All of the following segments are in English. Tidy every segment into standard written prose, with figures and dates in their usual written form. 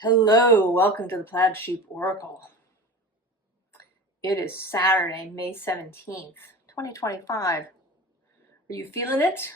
Hello, welcome to the Plaid Oracle. It is Saturday, May 17th, 2025. Are you feeling it?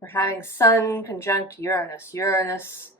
We're having Sun conjunct Uranus. Uranus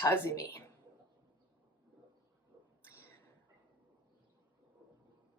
Kazumi.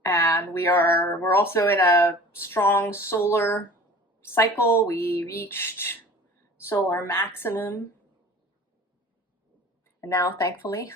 And we're also in a strong solar cycle. We reached solar maximum. And now, thankfully,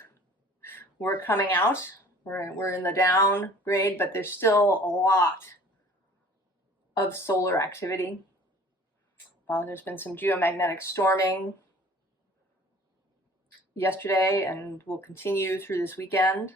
we're coming out. We're in the downgrade, but there's still a lot of solar activity. There's been some geomagnetic storming yesterday and will continue through this weekend.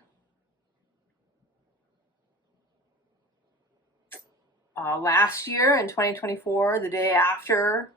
Last year in 2024, the day after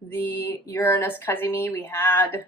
the Uranus Kazumi, we had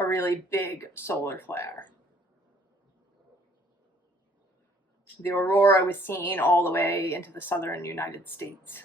a really big solar flare. The aurora was seen all the way into the southern United States.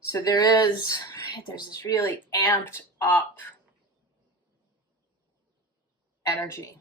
So there's this really amped up energy.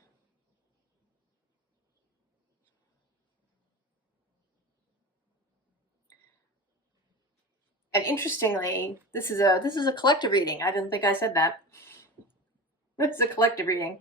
And interestingly, this is a collective reading. I didn't think I said that. This is a collective reading.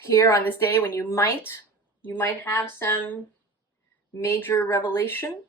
Here on this day when you might have some major revelation.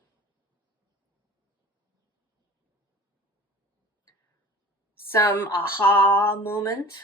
Some aha moment.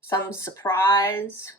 Some surprise.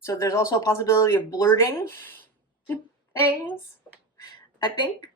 So there's also a possibility of blurting things, I think.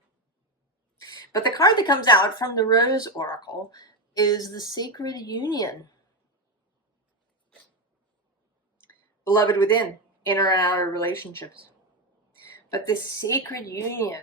But the card that comes out from the Rose Oracle is the Sacred Union. Beloved within, inner and outer relationships. But this Sacred Union,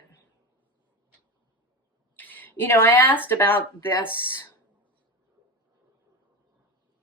I asked about this.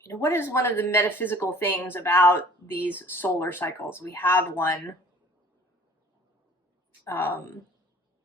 What is one of the metaphysical things about these solar cycles? We have one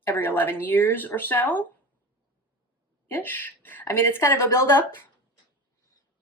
every 11 years or so-ish. I mean, it's kind of a buildup,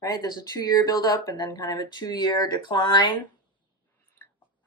right? There's a 2-year buildup and then kind of a 2-year decline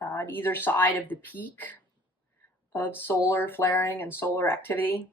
at either side of the peak of solar flaring and solar activity.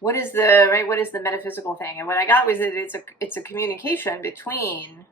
What is the metaphysical thing? And what I got was that it's a communication between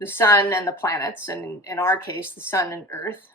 the sun and the planets, and in our case, the sun and Earth.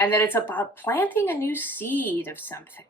And that it's about planting a new seed of something.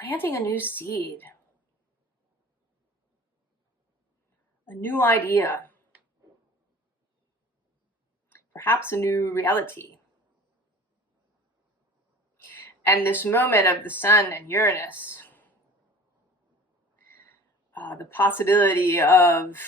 Planting a new seed. A new idea. Perhaps a new reality. And this moment of the sun and Uranus, the possibility of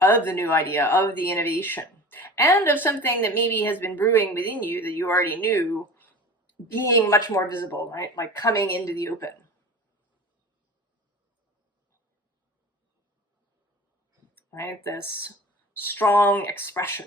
the new idea, of the innovation, and of something that maybe has been brewing within you that you already knew, being much more visible, right? Like coming into the open. Right? This strong expression.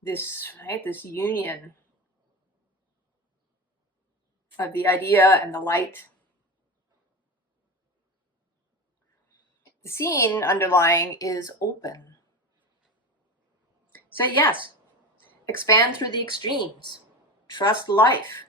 This union of the idea and the light. The scene underlying is open. So yes, expand through the extremes. Trust life.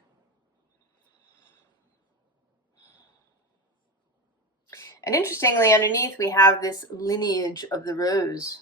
And interestingly, underneath we have this lineage of the rose,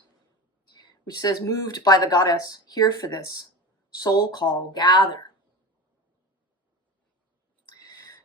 which says, moved by the goddess, here for this, soul call, gather.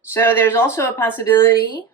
So there's also a possibility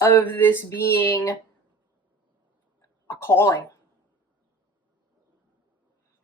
of this being a calling,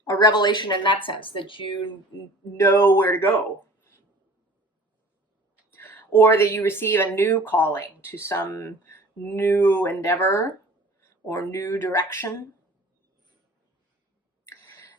a revelation in that sense, that you know where to go, or that you receive a new calling to some new endeavor or new direction.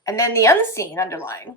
And then the unseen underlying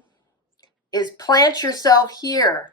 is plant yourself here.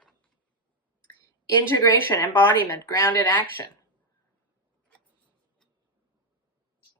Integration, embodiment, grounded action.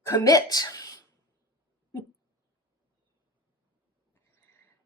Commit.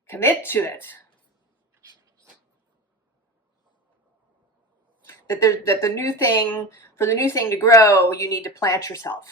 Commit to it. That the new thing, for the new thing to grow, you need to plant yourself.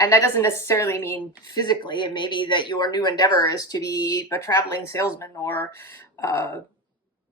And that doesn't necessarily mean physically. It may be that your new endeavor is to be a traveling salesman or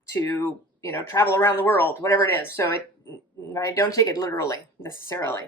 to, you know, travel around the world, whatever it is. So I don't take it literally necessarily.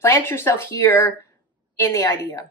Plant yourself here in the idea.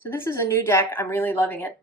So this is a new deck. I'm really loving it.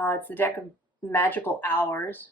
It's the deck of Magical Hours.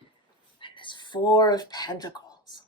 And this Four of Pentacles.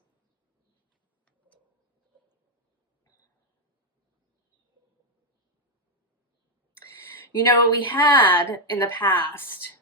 You know, what we had in the past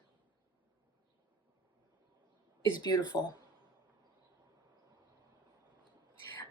is beautiful.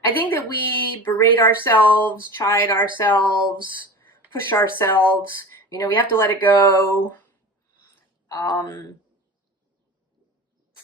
I think that we berate ourselves, chide ourselves, push ourselves. You know, we have to let it go.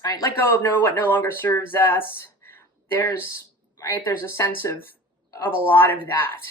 Right, let go of what no longer serves us. There's a sense of a lot of that.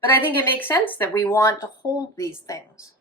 But I think it makes sense that we want to hold these things.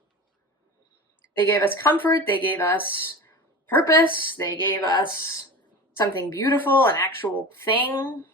They gave us comfort, they gave us purpose, they gave us something beautiful, an actual thing.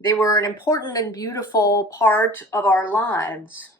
They were an important and beautiful part of our lives.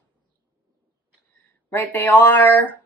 Right? They are,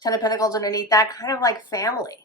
Ten of Pentacles underneath that, kind of like family.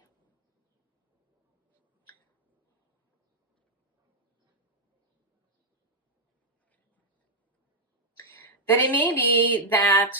That it may be that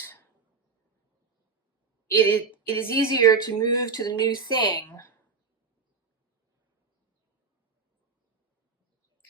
it is easier to move to the new thing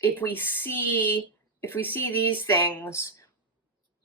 if we see these things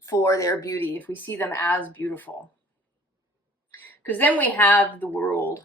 for their beauty, if we see them as beautiful. Because then we have the world,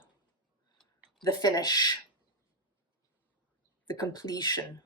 the finish, the completion.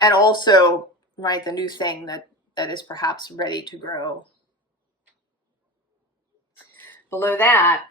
And also, right, the new thing that is perhaps ready to grow. Below that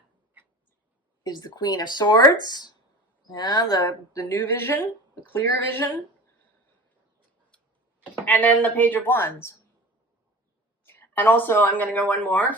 is the Queen of Swords. Yeah, the new vision, the clear vision. And then the Page of Wands. And also, I'm going to go one more.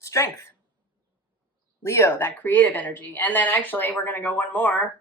Strength. Leo, that creative energy. And then actually, we're going to go one more.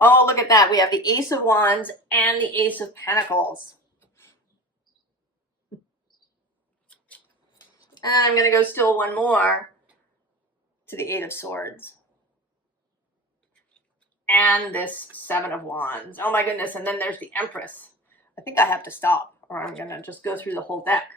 Oh, look at that. We have the Ace of Wands and the Ace of Pentacles. And then I'm going to go still one more to the Eight of Swords. And this Seven of Wands. Oh my goodness. And then there's the Empress. I think I have to stop, or I'm going to just go through the whole deck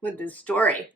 with this story.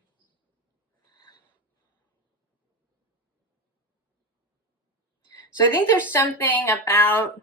So I think there's something about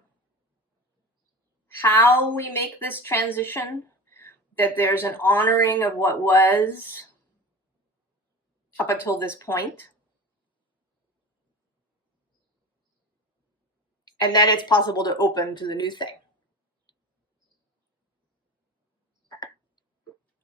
how we make this transition, that there's an honoring of what was up until this point. And then it's possible to open to the new thing.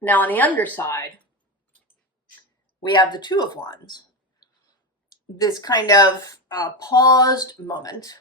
Now on the underside, we have the Two of Wands. This kind of paused moment.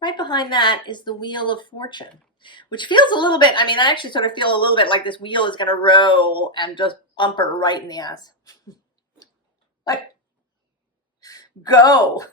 Right behind that is the Wheel of Fortune, which feels a little bit, I mean, I actually sort of feel a little bit like this wheel is going to roll and just bump her right in the ass. Like, go.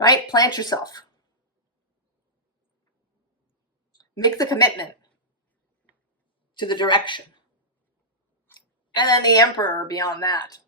Right? Plant yourself. Make the commitment to the direction. And then the Emperor beyond that.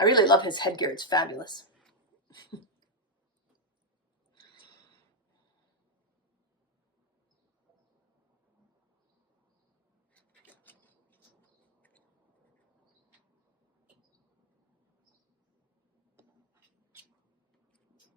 I really love his headgear. It's fabulous.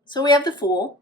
So we have the Fool.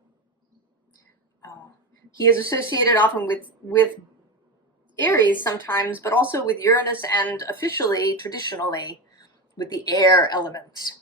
He is associated often with Aries sometimes, but also with Uranus, and officially, traditionally, with the air element.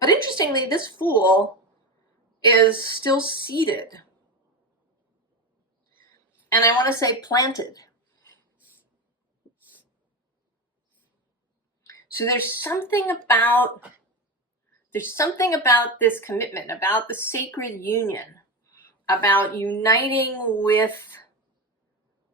But interestingly, this Fool is still seated. And I want to say planted. So there's something about this commitment, about the sacred union, about uniting with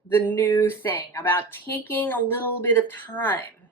the new thing, about taking a little bit of time,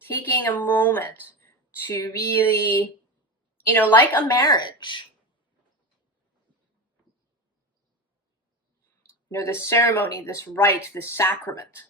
taking a moment to really, like a marriage, this ceremony, this rite, this sacrament,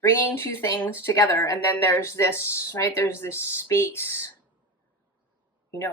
bringing two things together. And then there's this, right, there's this space,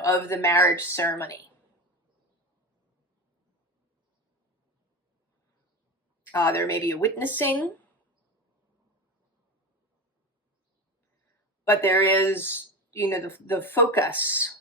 of the marriage ceremony. There may be a witnessing, but there is, the focus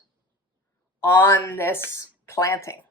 on this planting.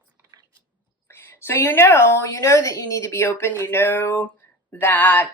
So you know that you need to be open. You know that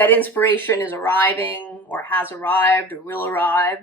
inspiration is arriving, or has arrived, or will arrive.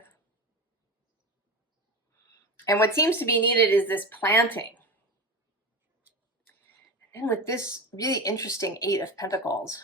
And what seems to be needed is this planting. And with this really interesting Eight of Pentacles,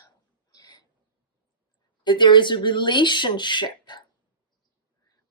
that there is a relationship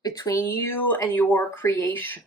between you and your creation.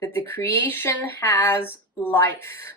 That the creation has life.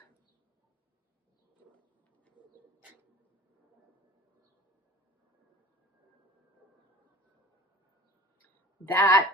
That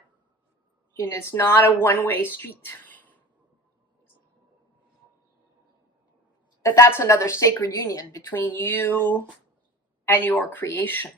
it's not a one-way street. That's another sacred union between you and your creation.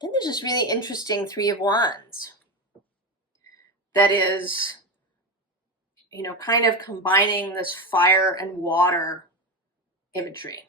Then there's this really interesting Three of Wands that is, kind of combining this fire and water imagery.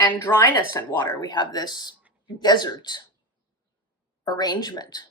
And dryness and water. We have this desert arrangement,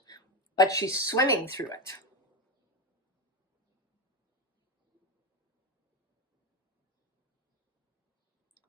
but she's swimming through it.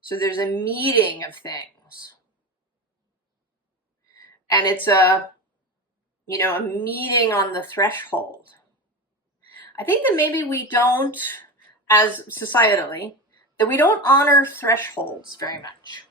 So there's a meeting of things. And it's a meeting on the threshold. I think that maybe we don't, as societally, that we don't honor thresholds very much.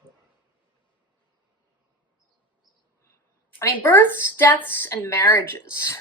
I mean, births, deaths, and marriages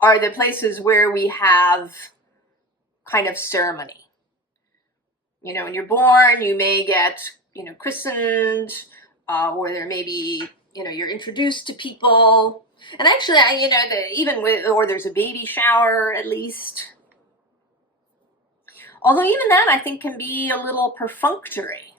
are the places where we have kind of ceremony. When you're born, you may get, christened, or there may be, you're introduced to people. And actually, or there's a baby shower at least. Although even that, I think, can be a little perfunctory,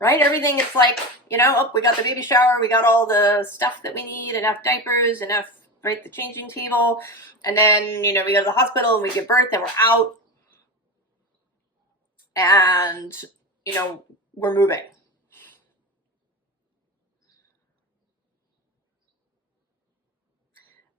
right? Everything, it's like, we got the baby shower, we got all the stuff that we need, enough diapers, enough, right, the changing table. And then, we go to the hospital and we give birth and we're out. And, we're moving.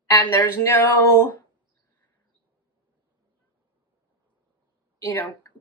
And there's no,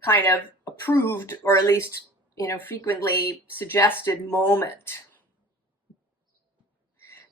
kind of approved, or at least, frequently suggested moment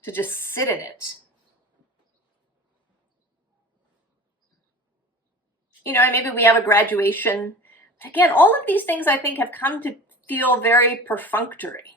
to just sit in it. And maybe we have a graduation. But again, all of these things, I think, have come to feel very perfunctory.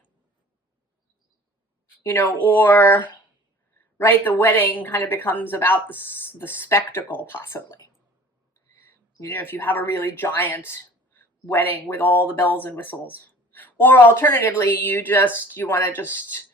Or, right, the wedding kind of becomes about the spectacle, possibly. If you have a really giant wedding with all the bells and whistles. Or alternatively, you want to just,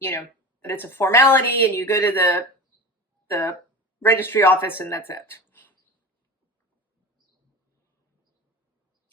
that it's a formality and you go to the registry office and that's it.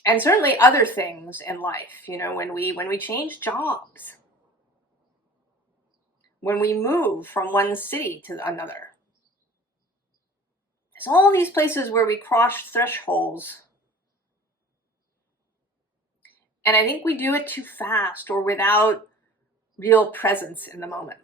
And certainly other things in life, when we change jobs, when we move from one city to another. There's all these places where we cross thresholds. And I think we do it too fast or without real presence in the moment.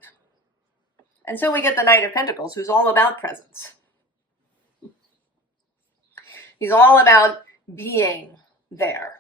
And so we get the Knight of Pentacles, who's all about presence. He's all about being there,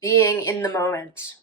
being in the moment.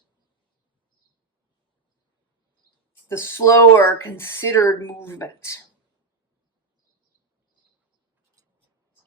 The slower, considered movement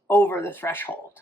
over the threshold.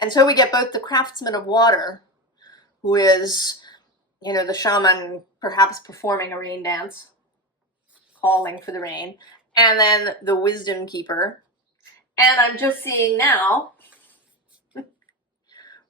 And so we get both the craftsman of water, who is, you know, the shaman perhaps performing a rain dance, calling for the rain, and then the wisdom keeper. And I'm just seeing now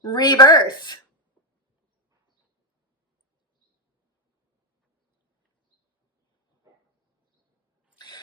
rebirth.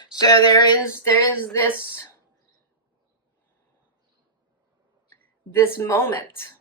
So there is this moment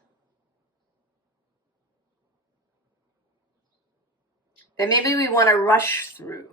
that maybe we want to rush through.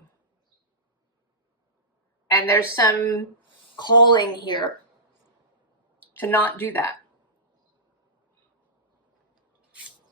And there's some calling here to not do that.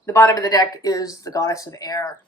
The bottom of the deck is the goddess of air.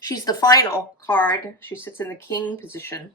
She's the final card. She sits in the king position.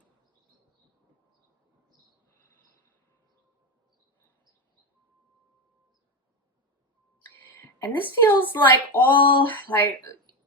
And this feels like all, like,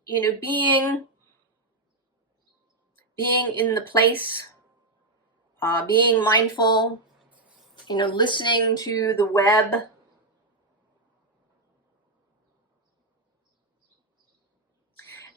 you know, being in the place, being mindful, you know, listening to the web.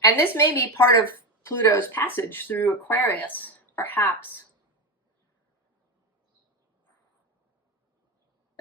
And this may be part of Pluto's passage through Aquarius, perhaps.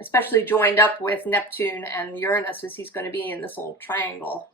Especially joined up with Neptune and Uranus, as he's going to be in this little triangle.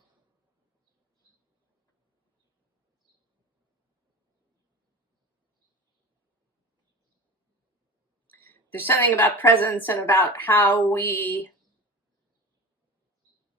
There's something about presence and about how we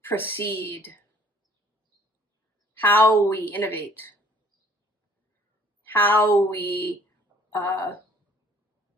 proceed, how we innovate, how we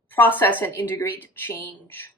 process and integrate change.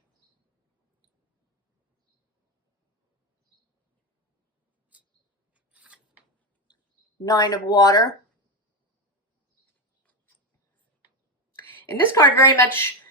Nine of Water. In this card, very much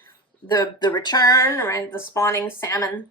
the return, right? The spawning salmon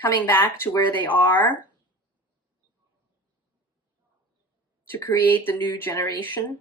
coming back to where they are to create the new generation.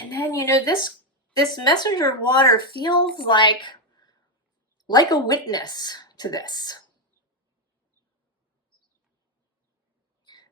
And then, you know, this messenger of water feels like a witness to this.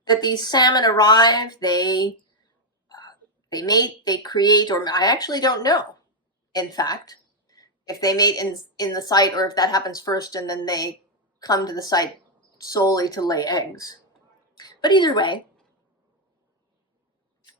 That these salmon arrive, they mate, they create, or I actually don't know, in fact, if they mate in the site or if that happens first and then they come to the site solely to lay eggs. But either way,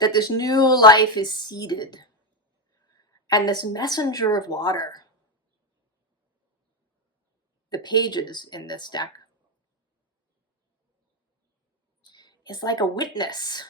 that this new life is seeded. And this messenger of water, the pages in this deck, is like a witness.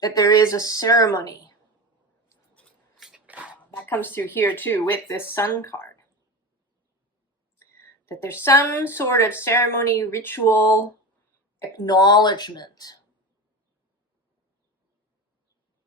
That there is a ceremony. That comes through here too with this sun card. That there's some sort of ceremony, ritual, acknowledgement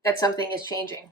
that something is changing.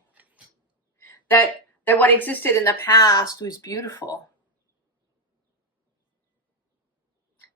That what existed in the past was beautiful.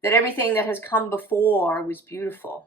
That everything that has come before was beautiful.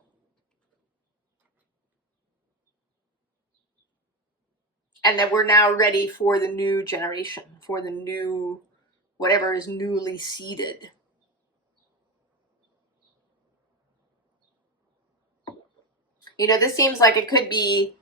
And that we're now ready for the new generation, for the new, whatever is newly seeded. You know, this seems like it could be,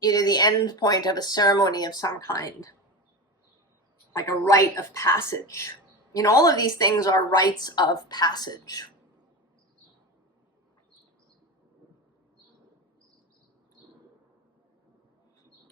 you know, the end point of a ceremony of some kind. Like a rite of passage. You know, all of these things are rites of passage.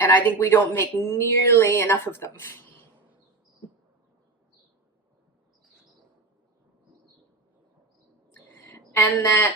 And I think we don't make nearly enough of them. And that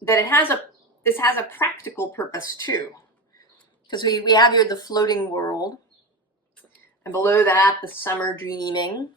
this has a practical purpose too. Because we have here the floating world, and below that the summer dreaming.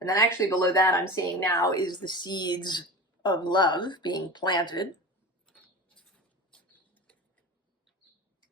And then actually below that I'm seeing now is the seeds of love being planted.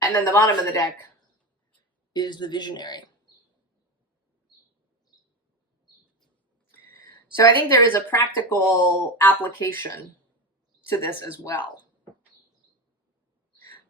And then the bottom of the deck is the visionary. So I think there is a practical application to this as well.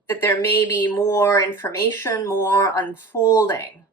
That there may be more information, more unfolding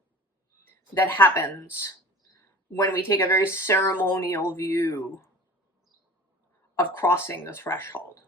that happens when we take a very ceremonial view of crossing the threshold.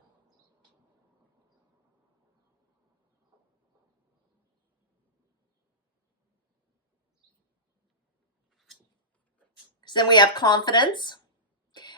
So then we have confidence.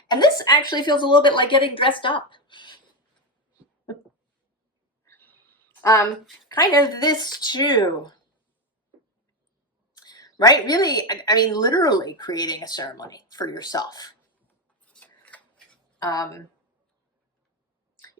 And this actually feels a little bit like getting dressed up. Kind of this too. Right? Really, I mean, literally creating a ceremony for yourself. You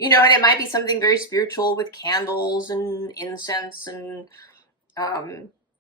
know, and it might be something very spiritual with candles and incense and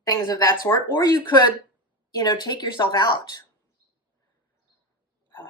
things of that sort. Or you could, you know, take yourself out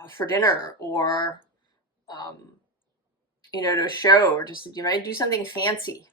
for dinner, or, you know, to a show, or just, you might do something fancy,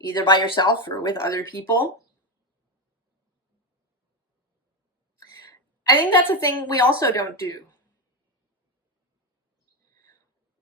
either by yourself or with other people. I think that's a thing we also don't do.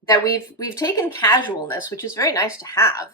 That we've taken casualness, which is very nice to have.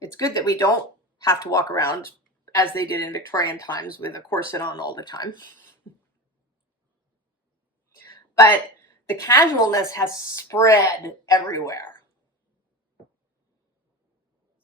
It's good that we don't have to walk around as they did in Victorian times with a corset on all the time. But the casualness has spread everywhere.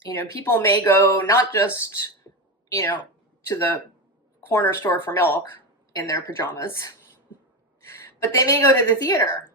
You know, people may go not just, you know, to the corner store for milk in their pajamas, but they may go to the theater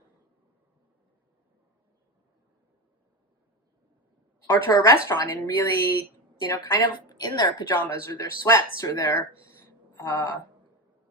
or to a restaurant and really, you know, kind of in their pajamas or their sweats or their,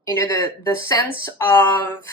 you know, the sense of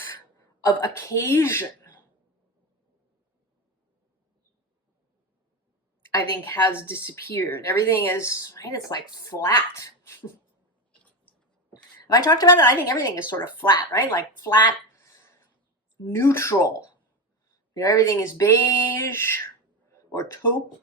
occasion, I think, has disappeared. Everything is, right, it's like flat. Have I talked about it? I think everything is sort of flat, right? Like flat, neutral. You know, everything is beige or taupe.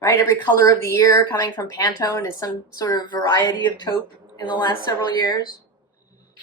Right? Every color of the year coming from Pantone is some sort of variety of taupe in the last several years.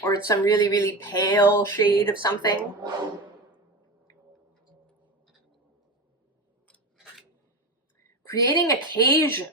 Or it's some really, really pale shade of something. Creating occasion.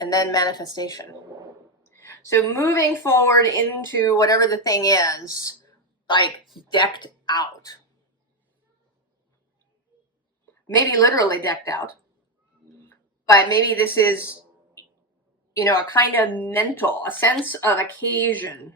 And then manifestation. So moving forward into whatever the thing is, like decked out. Maybe literally decked out. But maybe this is, you know, a kind of mental, a sense of occasion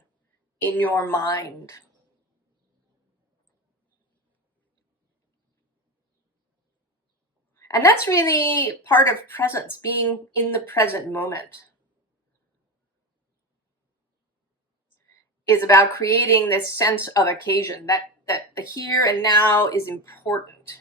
in your mind. And that's really part of presence, being in the present moment. Is about creating this sense of occasion, that the here and now is important.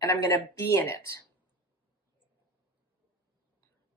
And I'm going to be in it.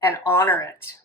And honor it.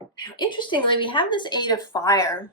Now, interestingly, we have this Eight of Fire.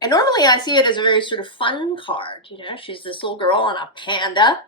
And normally I see it as a very sort of fun card. You know, she's this little girl on a panda.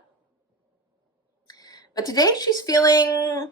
But today she's feeling,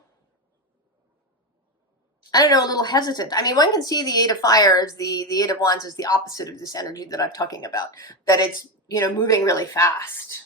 I don't know, a little hesitant. I mean, one can see the Eight of Fire as the Eight of Wands is the opposite of this energy that I'm talking about. That it's, you know, moving really fast.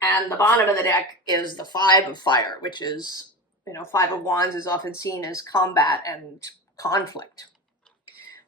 And the bottom of the deck is the Five of Fire, which is, you know, Five of Wands is often seen as combat and conflict.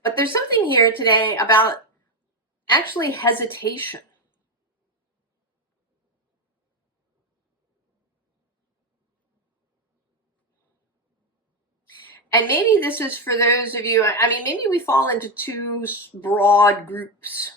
But there's something here today about actually hesitation. And maybe this is for those of you, I mean, maybe we fall into two broad groups.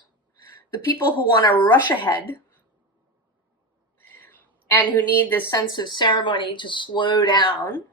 The people who want to rush ahead and who need this sense of ceremony to slow down.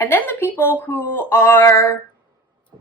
And then the people who are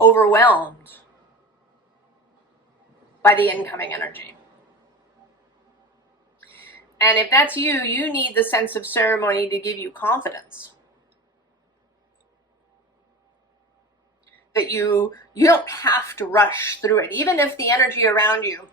overwhelmed by the incoming energy. And if that's you, you need the sense of ceremony to give you confidence. That you don't have to rush through it. Even if the energy around you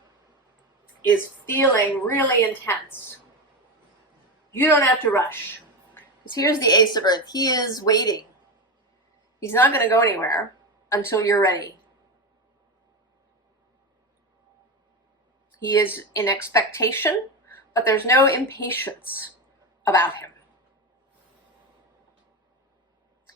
is feeling really intense, you don't have to rush. Because here's the Ace of Earth. He is waiting. He's not going to go anywhere until you're ready. He is in expectation, but there's no impatience about him.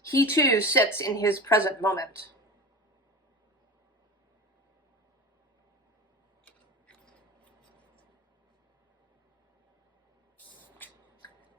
He too sits in his present moment.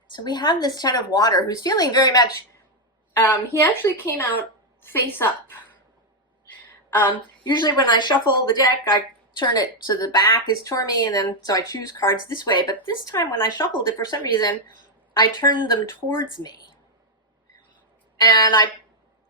So we have this Ten of Water who's feeling very much, he actually came out face up. Usually when I shuffle the deck, I turn it so the back is toward me, and then so I choose cards this way. But this time when I shuffled it, for some reason, I turned them towards me. And I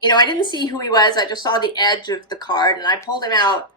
didn't see who he was. I just saw the edge of the card, and I pulled him out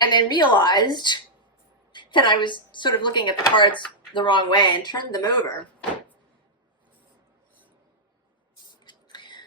and then realized that I was sort of looking at the cards the wrong way and turned them over.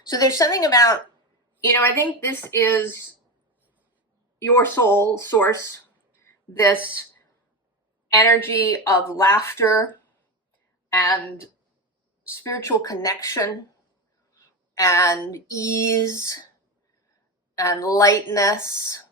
So there's something about, I think this is your soul source, this energy of laughter and spiritual connection and ease and lightness.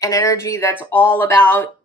An energy that's all about,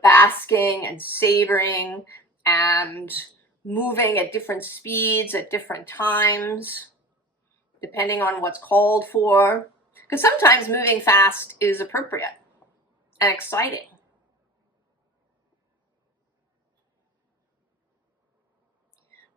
basking and savoring and moving at different speeds at different times, depending on what's called for. Because sometimes moving fast is appropriate and exciting.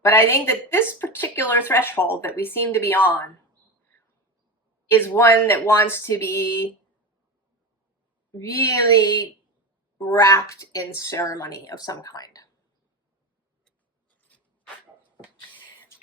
But I think that this particular threshold that we seem to be on is one that wants to be really wrapped in ceremony of some kind.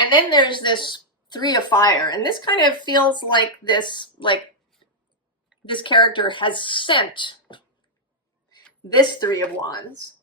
And then there's this Three of Fire, and this kind of feels like this character has sent this Three of Wands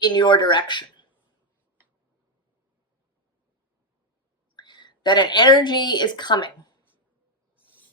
in your direction. That an energy is coming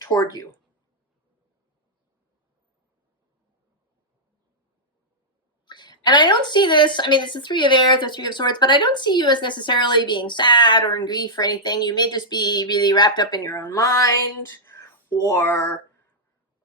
toward you. And I don't see this, it's the Three of Air, the Three of Swords, but I don't see you as necessarily being sad or in grief or anything. You may just be really wrapped up in your own mind or,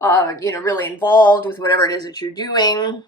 really involved with whatever it is that you're doing.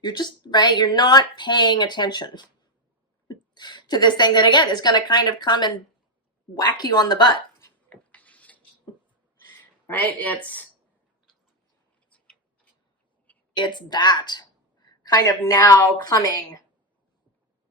You're just, you're not paying attention to this thing that, again, is going to kind of come and whack you on the butt. Right? It's that kind of now coming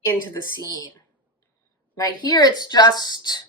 into the scene. Right here, it's just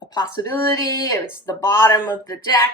a possibility. It's the bottom of the deck.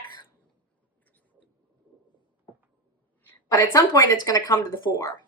But at some point, it's going to come to the fore.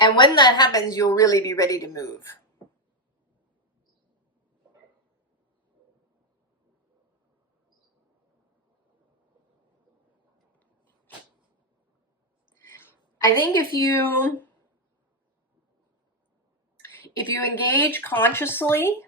And when that happens, you'll really be ready to move. I think if you engage consciously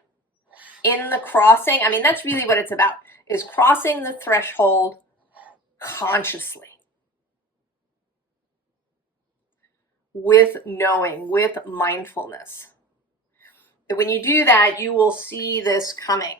in the crossing, that's really what it's about, is crossing the threshold consciously. With knowing, with mindfulness. That when you do that, you will see this coming.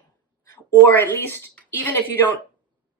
Or at least, even if you don't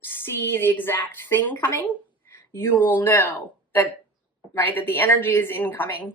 see the exact thing coming, you will know that, that the energy is incoming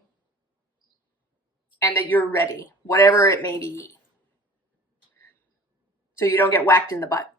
and that you're ready, whatever it may be. So you don't get whacked in the butt.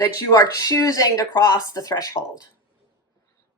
that you are choosing to cross the threshold.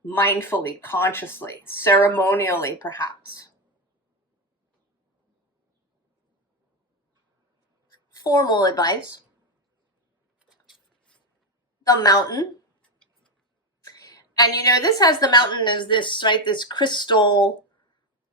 Mindfully, consciously, ceremonially, perhaps. Formal advice. The mountain. And you know, this has the mountain as this, right, this crystal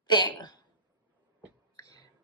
thing.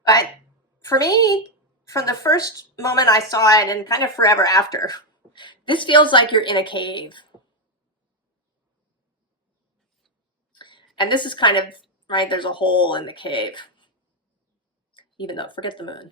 But for me, from the first moment I saw it and kind of forever after, this feels like you're in a cave. And this is kind of, right, there's a hole in the cave. Even though, forget the moon.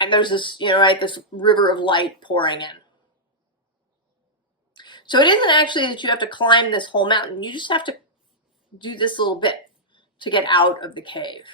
And there's this, you know, right, this river of light pouring in. So it isn't actually that you have to climb this whole mountain. You just have to do this little bit to get out of the cave.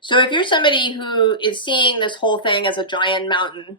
So if you're somebody who is seeing this whole thing as a giant mountain,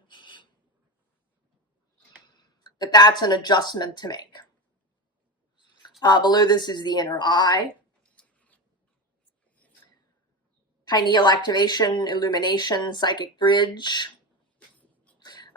that's an adjustment to make. Below this is the inner eye. Pineal activation, illumination, psychic bridge.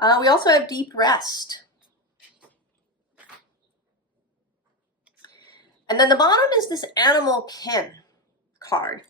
We also have deep rest. And then the bottom is this animal kin card,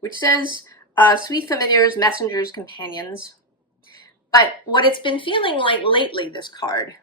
which says, sweet familiars, messengers, companions. But what it's been feeling like lately, this card,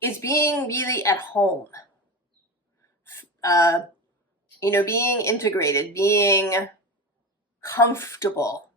is being really at home. You know, being integrated, being comfortable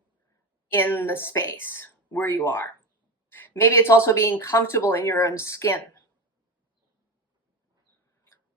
in the space where you are. Maybe it's also being comfortable in your own skin.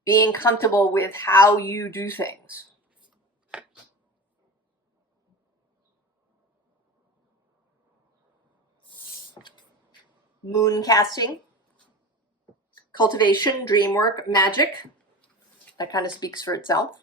Being comfortable with how you do things. Moon casting, cultivation, dream work, magic. That kind of speaks for itself.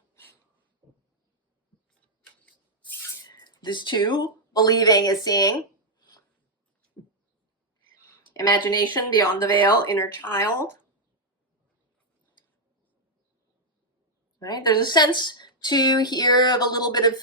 This too, believing is seeing. Imagination, beyond the veil, inner child. Right? There's a sense to here of a little bit of,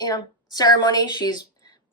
you know, ceremony. She's,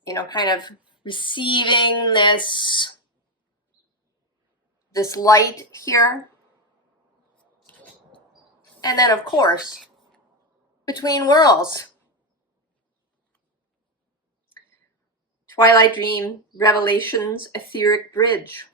you know, kind of receiving this light here. And then, of course, between worlds. Twilight dream, revelations, etheric bridge.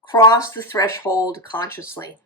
Cross the threshold consciously,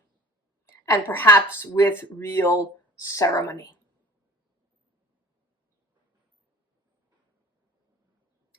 and perhaps with real ceremony.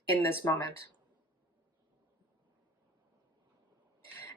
In this moment.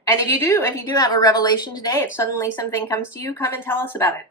And if you do have a revelation today, if suddenly something comes to you, come and tell us about it.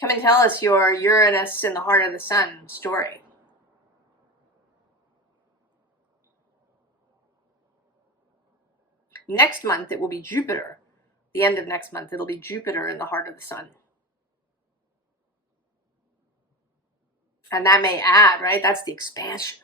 Come and tell us your Uranus in the heart of the sun story. Next month, it will be Jupiter. The end of next month, it'll be Jupiter in the heart of the sun. And that may add, right? That's the expansion.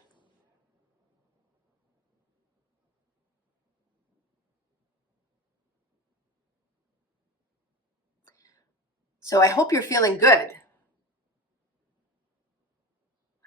So I hope you're feeling good.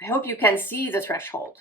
I hope you can see the threshold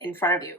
in front of you.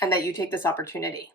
And that you take this opportunity.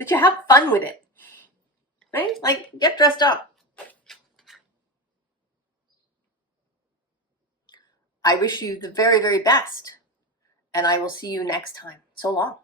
That you have fun with it. Right? Like, get dressed up. I wish you the very, very best. And I will see you next time. So long.